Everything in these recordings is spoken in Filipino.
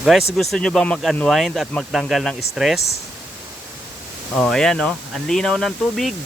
Guys, gusto nyo bang mag-unwind at magtanggal ng stress? Oh, ayan oh, ang linaw ng tubig.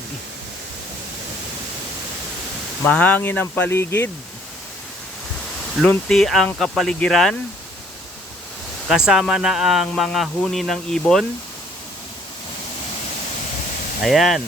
Mahangin ang paligid. Lunti ang kapaligiran. Kasama na ang mga huni ng ibon. Ayan.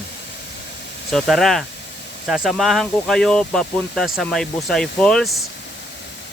So tara, sasamahan ko kayo papunta sa May Busay Falls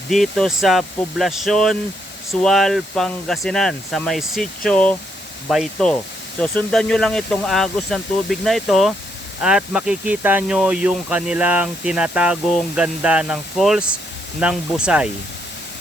dito sa poblasyon Sual, Pangasinan, sa may Sitio Baito. So sundan nyo lang itong agos ng tubig na ito at makikita nyo yung kanilang tinatagong ganda ng falls ng Busay.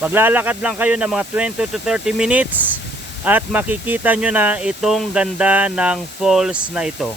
Maglalakad lang kayo ng mga 20 to 30 minutes at makikita nyo na itong ganda ng falls na ito.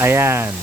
Ayan.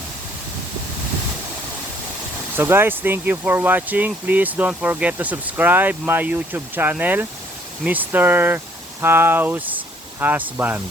So guys, thank you for watching. Please don't forget to subscribe my YouTube channel, Mr. House Husband.